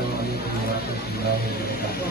asalaamaaleykum wa rahmatullahi wa barakaatu.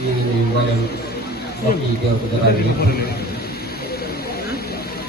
ñu ngi nuyu mboolem mbokk yi teew ci jotaay bi yëpp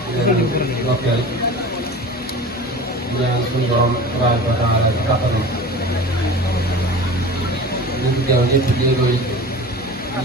di leen ndokkeel ñaan suñu borom tabaaraka wa taala ci kàttanam ñu ngi teew ñëpp jéego yi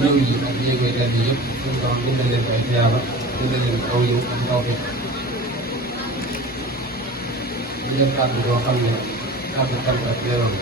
ñëw yi ak jéego yi tedd yëpp suñu borom bindal leen ay tiyaaba bindal leen aw yiw ak tawfiq di def kàddu boo xam ne kàddu cant ak leeroon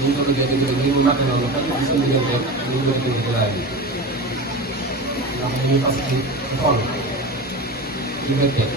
ñu ko bëggee dëgg rek ñu màtt noonu xam nga suñu diggante rek ñu ngi leen di laaj ndax dañuy fas ci xol ci fekkee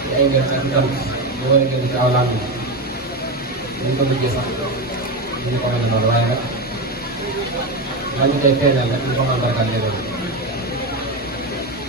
ci ay ngeen ak cant bu war a ngeen ci aw làmb ñu ko bëggee sax duñu ko mën a noonu waaye nag lañu koy feeñal rek ñu ko mën a barkal leeroon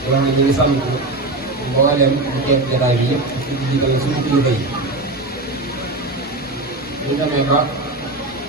wax ne ñu ngi sant mboolem ñu teew jotaay bi yëpp ci jiital suñu kilifa yi bu ñu demee ba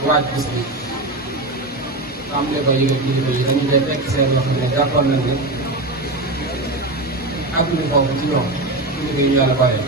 waaj bis bi am ne ko yëgal kilifa yi dañu koy fekk seen yoo xam ne jàppoon nañ ne àgguñu foofu ci ñoom kilifa yi ñu yàlla bàyyi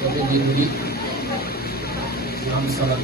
ko te jiitu bi ñu am solo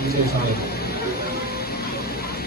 ñu seen soxla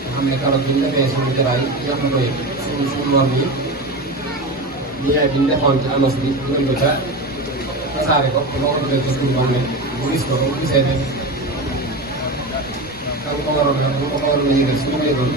nga xam ne keroog bi ñu defee suñu jotaay jox na ko yëg suñu moom yi liggéey bi ñu defoon ci annonce bi ñu ko ca tasaare ko boo ko defee suñu moom ne mu gis ko ba mu gisee ne da nga ko waroon a da nga ko waroon a yëgal suñu yëgoon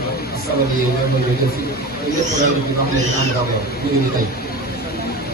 sabab yi ñoom ñoo jël si te lépp lay def xam ne ànd ak yow ñu ngi tey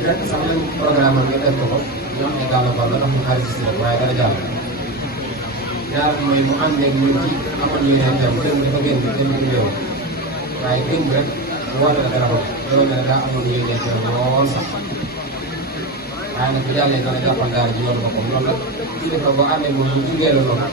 rek sax même programme am nga def ko ko ñu am ay gàllankoor la tax mu enregistré rek waaye dara jàll ñaar mooy mu ànd ak ñun ci amoon ñu ne dem dem dafa génn dem ci réew waaye génn rek woote la dara ko loolu nag daa amoon ñu nekk lool sax waaye nag bu jàllee dana jàppal daal ji yoonu boppam loolu nag ci defa boo àndee moom ñu jugee la loolu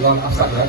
loolu ab sax la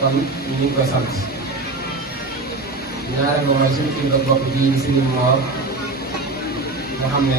kon ñu ngi koy sant ñaareel mooy suñu kilifa bopp bii suñu moor nga xam ne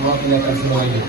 moo fi nekkal suñu waajur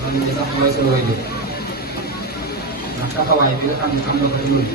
xam ne sax mooy suñu waajur ndax taxawaay bi nga xam ne am na ko ci ñun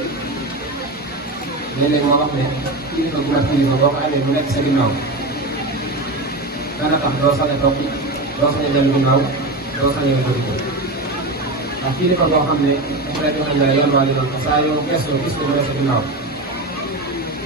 léeg-léeg moo wax ne kilifa bu mat kilifa boo ko amee mu nekk sa ginnaaw dana tax doo sañ a topp doo sañ a dellu ginnaaw doo sañ a yëngatu ko ndax kilifa boo xam ne dafa lay joxe la yoon waa di doon saa yoo gëstoo gis ko mu nekk sa ginnaaw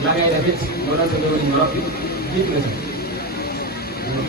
la ngay def it mu doon sa déwén ñu noppi jiit na si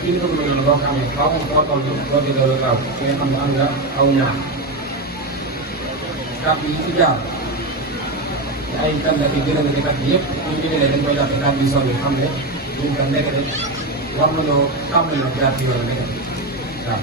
kilifa bu mel noonu boo xamee faaw mu ko toll doo di doon gaaw ki nga xam ne am nga aw ñaar kàddu yi ci jaar ay tànn ki gën a gën a kat yëpp bu ñu jëlee dañ koy jàpp kàddu yu soxla xam ne ñun tam nekk de war nañoo tàmbali nag jaar ci yoon nekk waaw.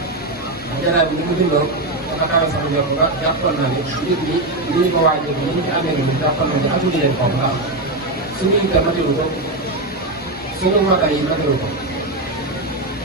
ndax jaraay bi ni mu dundoo dafa kawe sax njort nga jàppoon naa ne nit ñi ni ñu ko waajee ni ñu ci amee nii jàppoon naa ne amuñu leen foofu ndax suñu itam matewu ko suñu matal yi matewu ko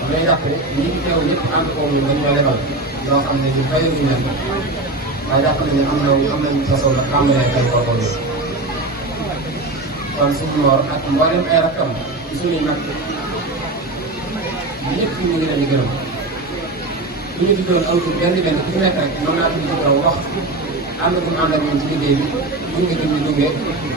damay jàpp ne ñi ci teew ñëpp ànd ko ñun dañu ñoo lebal loo xam ne ñun fayaguñu leen ko waaye jàpp nañu am nañu sa soxla tàmbalee kay kooku ñun kon suñu moor ak mboolem ay rakkam ci suñuy mag ñëpp ñu ngi leen di gërëm bu ñu tuddoon aw tur benn benn ku ci nekk rek mën naa tudd ci kaw wax ànd bu ànd ak ñun ci liggéey bi gunge gi ñu gunge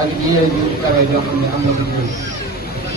ak yéen ñu kawe joo xam ne am na ko ñun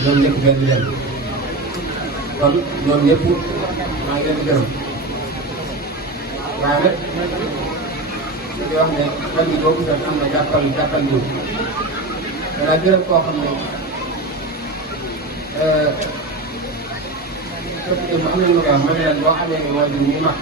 loolu lépp benn benn kon ñoom ñëpp maa ngi leen di gërëm waaye nag di wax ne fan yii boo gisee am na jàppal ñu danaa gërëm koo xam ne képp ku am nañu lu koy wax ma ne leen boo xamee ne mooy jiw ñu mag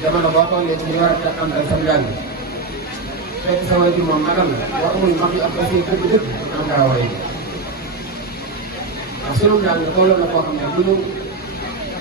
jamono boo xoolee ci ñu war a am ay sam njàng fekk sa waajur moom magal na boo amul mag yi am aussi dëgg am ngaa war a yi ndax sunu njàng xooloon na koo xam ne bu ñu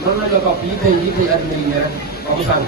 mën nañoo topp yi tey adduna yi ne rek ba mu sànq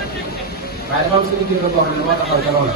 waaye dafa am suñu kilifa boo xam ne moo taxaw ca loola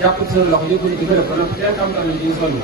jàpp ci seen loxo yëpp di gërëm ba noppi teel xam-xam yi di sonn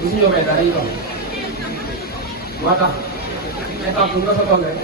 bu si ñëwee dara yi toll moo tax étape bu nga sa toll rek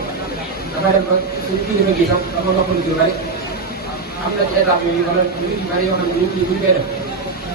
dafay dem ba suñu kilifa gi sax dafa noppalu ci bari am na ci étape yooyu wala yu bari yoo xam ne ñu buñ koy def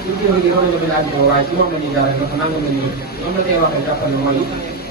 suñu kilifa gi xam nañu ko laaj ko waaye ci moom la ñuy jaar rek dafa nangam la ñuy ñoom la tey waxee jàppal ne mooy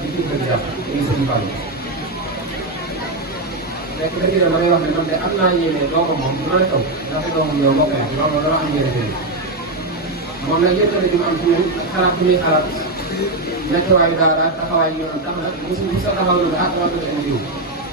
li kilifa gi jàpp muy sëñ Fall fekk dëgg la ma lay wax ne man de am naa yéene doomam moom du ma la taw ndax doomam yow mbokk yi loolu dama am yéene moom nag yëkkati bi mu am ci ñun xalaat bi muy xalaat nekkewaayu daara taxawaay yoon tax na mosul sa taxaw lu ah dama bëgg indi jiw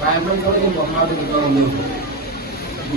waaye man sama jëm bopp maa bëgg doomam ñëw ko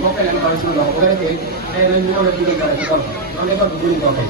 moo koy leen xool suñu loxo bu ko defee xëy na ñu mën a dugal dara ci tool noonu lay toll mënuñ koo fay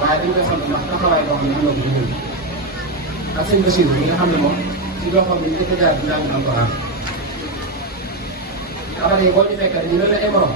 waaye dañ koy sant ndax taxawaay boo xam ne mën na ko dugal ak sëñ Bachir bi nga xam ne moom ci loxoom bi njëkk a jaar di njàng alxuraan xamal yi boo ñu fekkee ñu leen ay morom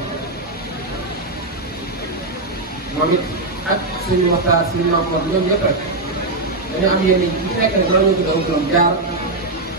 moom it ak suñu waxtaan suñu membre ñoom ñëpp rek dañoo am yéen bu fekkee ne dara ñu tudd aw turam jaar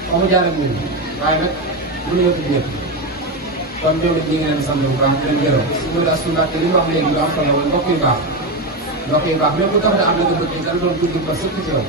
fa mu jaar ak ñun waaye nag mënuñoo tudd ñëpp kon ñoom it ñu ngi leen sant bu baax di leen gërëm su ma la suñu li mu wax léegi lu am solo mooy mbokk yu baax même bu tax da am na ko bëgg dañ doon dugg ba sëkk ci yow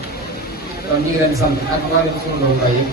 kon ñu ngi leen sant ak waa leen suñu doomu bay yëpp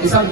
di sant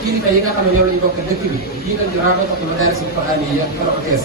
kilifa yi nga xam ne ñoom la ñu bokk dëkk bi jiital ci rabitatu madaarisil quraaniyya ak Forox Kees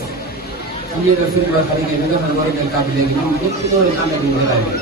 su njiital sëriñ Ba Xarit Gueye mi nga xam ne moo doon kàddu léegi ñoom ñëpp ñoo leen ànd ak ñu jotaay bi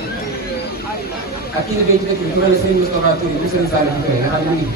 ak kilifa yi ci dëkk bi ku mel ne sëriñ Moustapha Touré mu sëriñ Saliou Touré nga xam ne mu ngi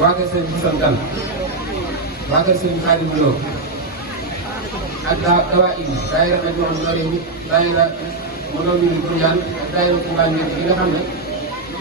waa kër sëriñ Xasan Kan waa kër sëriñ Xaadim Lo ak dawaa indi daayira nag ñoo xam ne ñoo nit daayira mu doon ñu Buñaan ak daayira Touba Ndindi bi nga xam ne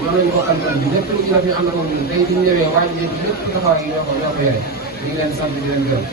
ñoom lañu bokkal bi lépp lu ci def ñu am na ko ñun tey bu ñu ñëwee wàññi lépp taxawaay yi ñoo ko yore ñu ngi leen sant di leen gërëm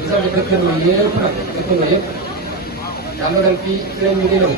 di sant dëkkandoo yëpp nag dëkkandoo yëpp yàlla dogal fii sëriñ bi di ñëw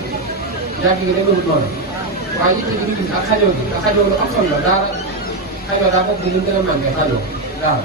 yàgg gi demewut noonu waaye it bi gis ak xajoo bi ak xajoo lu am solo la daara xajoo daa bokk di ñu gën a manqué xajoo daara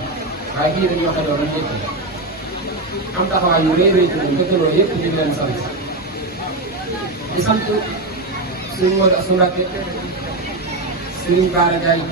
waaye fii dañoo xajoo dañu yëpp am taxawaay yu rëy rëy ci ñun dëkkandoo yëpp ñu ngi leen sant di sant suñu Modou Assou Mbacké Sëriñ Bara Ndiaye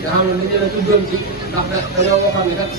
nga xam ne dañu leen tuddoon ci ndax dañoo waxoon ne kat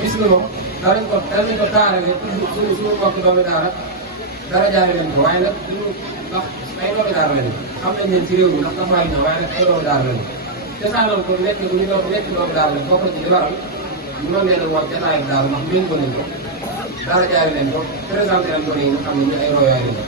gis nga moom danañ ko taarale tudd suñu mbokk doomi daara dara jaare leen ko waaye nag duñu ndax ay doomi daara lañu xam nañ leen ci réew mi ndax taxawaay na waaye nag ay doomi daara lañu cosaanal ko nekk bu ñu doon nekk doomi daara lañ bokk ci li waral ñu mën leen a woo jotaayu daara ndax méngoo nañ ko dara jaare leen ko présenté leen ko nii nga xam ne ñu ay royaay lañu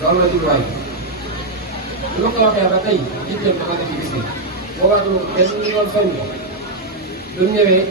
loolu la jubluwaay bi ma ko waxee ba tey jitteem dafa def ci gis ni boobaa du kenn ñu doon soññ du ñëwee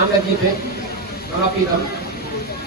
ànd ak jitte ba noppi itam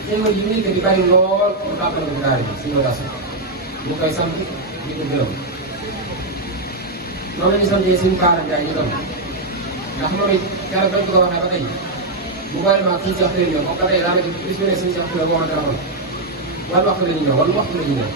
xéewal yi nekk di bari lool mu tàmbali ko daara bi suñu ras ñu koy sant di ko gërëm noonu la ñu santee suñu Baara Ndiaye ñu doon ndax moom it keroog bañ ko waxee ba tey bu boole maag suñu Cheikh Touré ñëw ba tey daanaka bis bu ne suñu Cheikh Touré boo xamante ne wan waxtu la ñu ñëw wan waxtu la ñu ñëw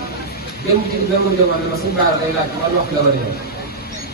démb ci biir benn jóg ma suñu Baara day laaj wan waxtu la war a ñëw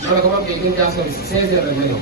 ma ne ko moom kay gën jaa sori 16 heures rek la ñëw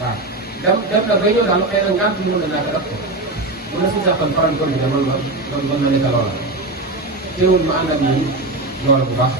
waaw dem na bay ñëw daal xëy na ngant ñu mën a ñàkk def ko mën na suñu saxtan faran kon bi de man mën na nekk loola teewul ma ànd ak ñun loola bu baax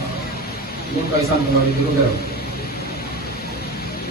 ñu ngi koy sant moom it di ko gërëm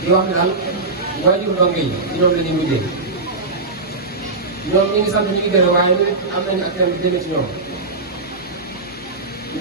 di wax ne daal waajur ndongo yi ci ñoom la ñuy mujjee ñoom ñu ngi sant ñu ngi gërëm waaye ñun am nañu ak tamit jëme ci ñoom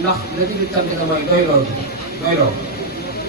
ndax la ci di sant mooy doy loolu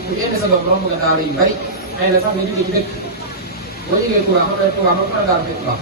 ku indi sa doom romb nga daara yu bari xëy na sax nga jógee ci dëkk boo jógee Touba xam ne Touba moom fa daara fekk baax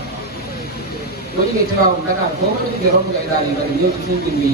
boo jógee Touba moom Dakar boo mën a jógee romb nga ay daara yu bari ñëw ci suñu dund yi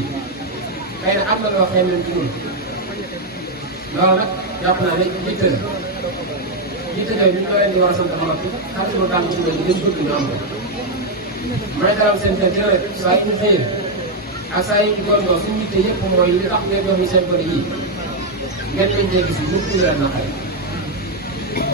xëy na am na loo xëy na ci ñun loolu nag jàpp naa ne yitte la yitte ñu ñoo leen di war a sant ma noppi xam si ma tànn ci loolu dañ bëgg ñu am ko may dalal seen seen dina rek saa yu ñu xëyee ak saa yu ñu góorgóor suñu yitte yëpp mooy li tax ngeen jox ñu seen bëri yii ngeen leen cee gis ñëpp ñu leen naqari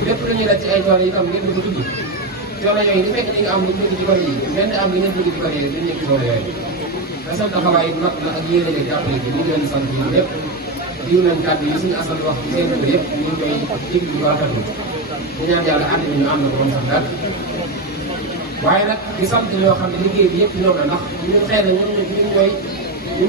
lépp lu ñuy def ci ay tool yi itam ngeen di ko tudd coono yooyu li fekk ni nga am lu bëgg ci côté yi ngeen di am li ngeen bëgg ci côté yi dañ nekk coono yooyu te seen taxawaay mat na ak yéene leen jàppale ko ñu ngi leen di sant ñun lépp diw nañ kàddu yi suñu asal wax ci seen dëgg yëpp ñu ngi koy déglu di ko rafetlu ñu ñaan yàlla ànd ñu am na ko ba mu sax daal waaye nag di sant ñoo xam ne liggéey bi yëpp ñoom la ndax ñun xëy na ñun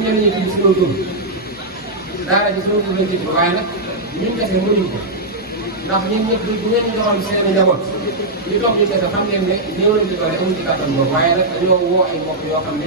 ñoo ñuy tudd suñu tur daara ji suñu tur lañ tudd waaye nag ñun kese mënuñu ko ndax ñun ñëpp bu ngeen ñu joxoon seen njaboot ñu toog ñu kese xam ngeen ne néew nañ ci doole amuñ ci kàttan boobu waaye nag dañoo woo ay mbokk yoo xam ne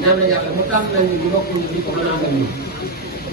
ñaan na yàlla mu tànn nañ ñu bokk ñu ko mën a ànd ak ñun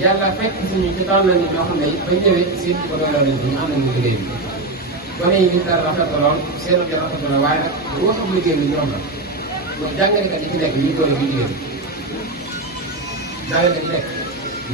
yàlla fekk suñu ci tànn nañ ñoo xam ne it bañ ñëwee seen ko dooleel nañ ko ñu ànd nañu liggéey bi gone yi liñ daal rafet lool seen bi rafet na waaye nag bu waxam liggéey bi ñoom la mooy jàngalekat yi ci nekk ñi doole bi jigéen jàngalekat yi nekk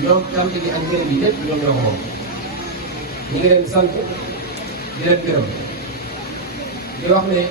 ñoom cant gi ak ngërëm yi lépp ñoom ñoo ko moom ñu ngi leen sant di leen gërëm di wax ne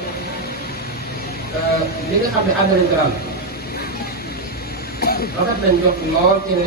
li nga xam ne ànd nañ ko daal rafet nañ jot lool ci ne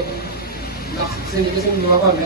ndax sëñ bi waxoon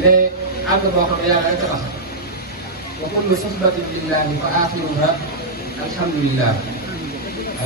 ne àgg boo xam ne yàlla rek a tax wa kullu suhbatin lillahi fa axiruha alhamdulillah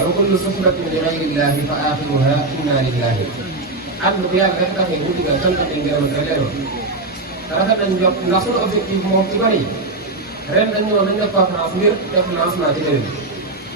wa kullu suhbatin li gayrillahi fa axiruha inna lillahi ànd bu yàlla rek taxee bu digga santane ngërëm te leeroon te rafet nañ jot ndax suñu objectif moom ci bari ren dañ ñëwoon nañ def conférence ngir def lancement ci déwén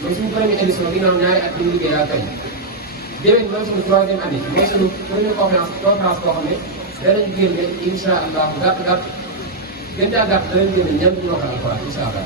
mooy suñu première édition ginnaaw ñaari at bi ñu liggéey ak tey déwén mooy suñu troisième année mooy suñu première conférence boo xam ne danañ génne incha allah gàtt gën caa gàtt danañ génne ñeent ñu wax alxuraan incha allah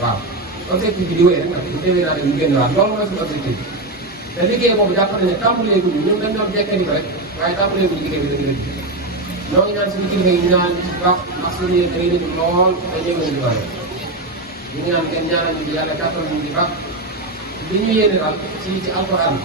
waaw objectif bi di wéy rek nag bu déwén naa ñu génn waat loolu mooy suñu objectif te liggéey boobu jàpp nañ ne tàmbalee guñu ñun dañ doon jekkani ko rek waaye tàmbalee guñu liggéey bi dañu rëdd ñoo ngi ñaan suñu kilifa yi ñu ñaan ci baax ndax suñu yéen day nañu lool te ñëw nañu bare ñu ngi naan ngeen ñaanal ñu ci yàlla kàttan ñu ci baax li ñu yéene daal ci alxuraan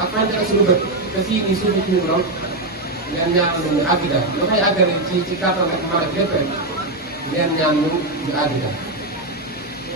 ak fante ak suñu bët te fii nii suñu ci ñun lool ngeen ñaanal ñu àgg daal lu koy àggale ci kàttan rek mën a lépp rek ngeen ñaan ñu àgg daal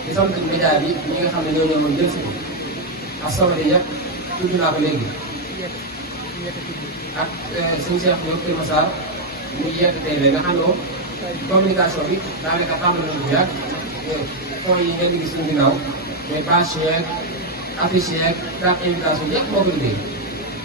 di sant média bi ñi nga xam ne ñoo ñëwoon jël si ko ak Soxna yi tudd naa ko léegi ak suñu Cheikh Diop Kër Massar muy Yeete TV nga xam ne communication bi daanaka tàmbali nañu bu yàgg point yi ngeen di gis suñu ginnaaw mais bâche yeeg affiche yeeg carte invitation yëpp moo ko liggéey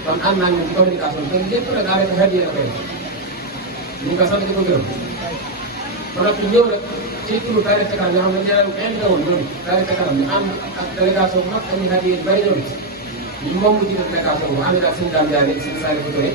kon ànd naa ñun ci communication bi te lépp nag daanaka xel yéen a koy def ñu ngi ko sant di ko gërëm ba noppi ñëw nag ci turu Daara ca Kanam ñoo xam ne ñeneen invité woon ñoom Daara ca Kanam ñu ànd ak délégation bu mag ak ñu xarit yi bari ñoom it ñu moom lu ci def délégation bu ànd ak suñu daan jaaree suñu saa yu Touré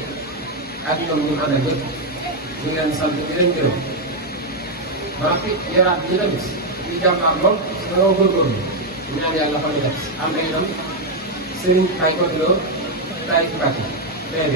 ak ñoom ñu àndal ñëpp ñu ngi leen sant di leen gërëm ba noppi yaraat bi ñu tamit ñu jàmbaar lool dañoo góorgóorlu ñu ñaan yàlla fa ñu def am na itam Serigne Faye Kodilo Taï Mbacke TV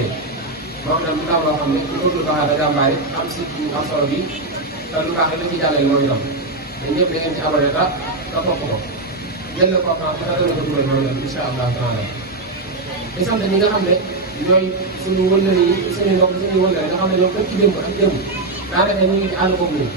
moom itam lu loo xam ne ñu bëgg lu baax da jàmbaare am site bu am solo bi te lu baax la ci jàllale moom itam te ñëpp da ngeen ci abonné ta te topp ko jël na conférence bi te dana ko dugal moom itam incha allah taala di sant ñi nga xam ne ñooy suñu wëllëre yi suñu mbokk suñu wëllëre nga xam ne ñoom képp ci démb ak démb daanaka ñu ngi ci àll boobu nii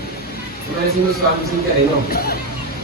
su ma nee suñu histoire bi suñu tere ñoom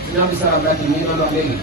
suñu Abdou Salam Mbacke ñi doon wax léegi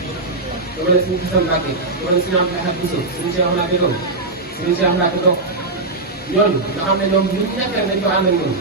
su ma nee suñu Xisam Mbacke su ma nee suñu Abdou Ahad Bousso suñu Cheikh Mbacke Dow suñu Cheikh Mbacke Dox ñooñu nga xam ne ñoom lu ñu nekkee dañ ko ànd ak ñoom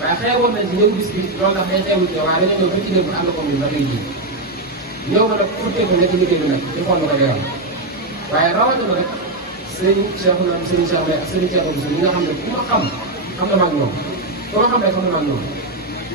waaye xeeboon nañ ci ñëw bis bi loolu tax day teewlu ci waaye dañoo ñëw ba ci démb ànd ko ñun ba tey jii ñëw ma nag pour ko nekk liggéey bi nag di xool lu ko leeral waaye rawatina rek Serigne Cheikh Naam Serigne Cheikh Mbaye ak Serigne Cheikh Bousso ñi nga xam ne ku ma xam na ma ak ñoom ku ma xam rek xam na ma ak ñoom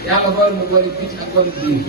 yàlla boole na boole picc ak boole diin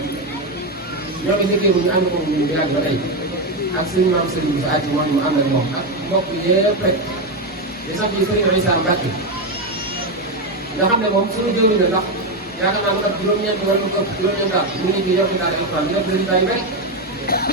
ñoo ngi liggéey bu ñu ànd ko ñu di yàgg ba tey ak Serigne Maam Serigne Bousso àcc moom mu ànd ak moom ak mbokk yëpp rek di sant yi Serigne Issa Mbacke nga xam ne moom suñu jëwriñ la ndax yaakaar naa lu kat juróom-ñeent wala lu ëpp juróom-ñeent at ñu ngi ci yokk daal alxuraan ñu nekk résultat yu bëri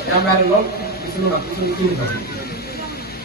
jàmbaare lool ci suñu mag ci suñu kilifa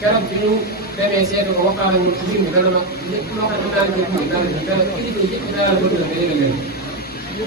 keroog bi ñu demee seetu ko waxtaan ak ñoom ci mbir mi dana mag lépp loo xam ne naa leen ko dana dana kilifa yëpp dana la bëgg nga yëgal leen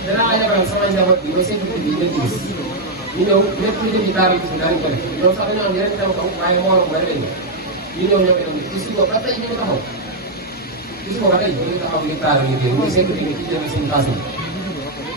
danaa la yebal sama njaboot bi ma seetu ko bi ngeen di gis ñu ñëw lépp lu jëm ci daara gis daañu ko def ñoom sax dañoo am yeneen taw kaw waaye mbooloo bari lañu ñu ñëw ñoo koy def ci suba ba tey ñu ngi taxaw gis nga ba tey ñu ngi taxaw ngir taal liggéey muy sécurité bi ci jënd suñu base bi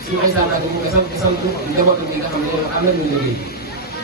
suñu ay sànqal bi mu ngi sant di sant njabootu gi nga xam ne ñoom am nañu liggéey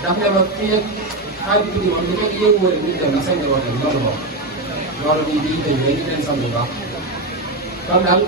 ndax ne ma fii ak xaalis bi moom li ngeen yëngu wala ñu dem ndax seen njaboot lañ loolu moom loolu bii bii tey ñu leen sant bu baax kon daal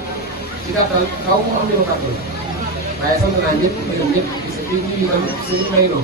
ci gàttal kaw mu am li ma fàttali waaye sant naa ñëpp gërëm ñëpp parce que fii ñu itam suñu mbayloo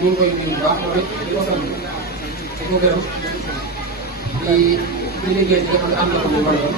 ñu ngi koy nuyu bu baax moom it di ko sant di ko gërëm di liggéey bi nga xam ne am na ko ñu mën a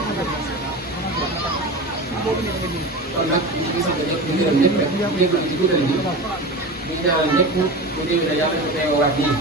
kon nag ñu ngi sant ñëpp di gërëm ñëpp rek jégalu ci guddal bi ñu ñaanal ñëpp bu déwénee yàlla ñu teewaat nii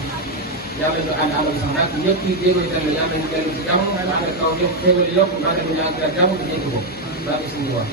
yàlla ñu ànd àndal sax nag ñëpp yi jéego yi dellu yàlla ñu dellu ci jàmm ànd ak kaw yëpp xéwal yokk maa ngi leen di ñaan jàmm di nekk ko baax na suñu wax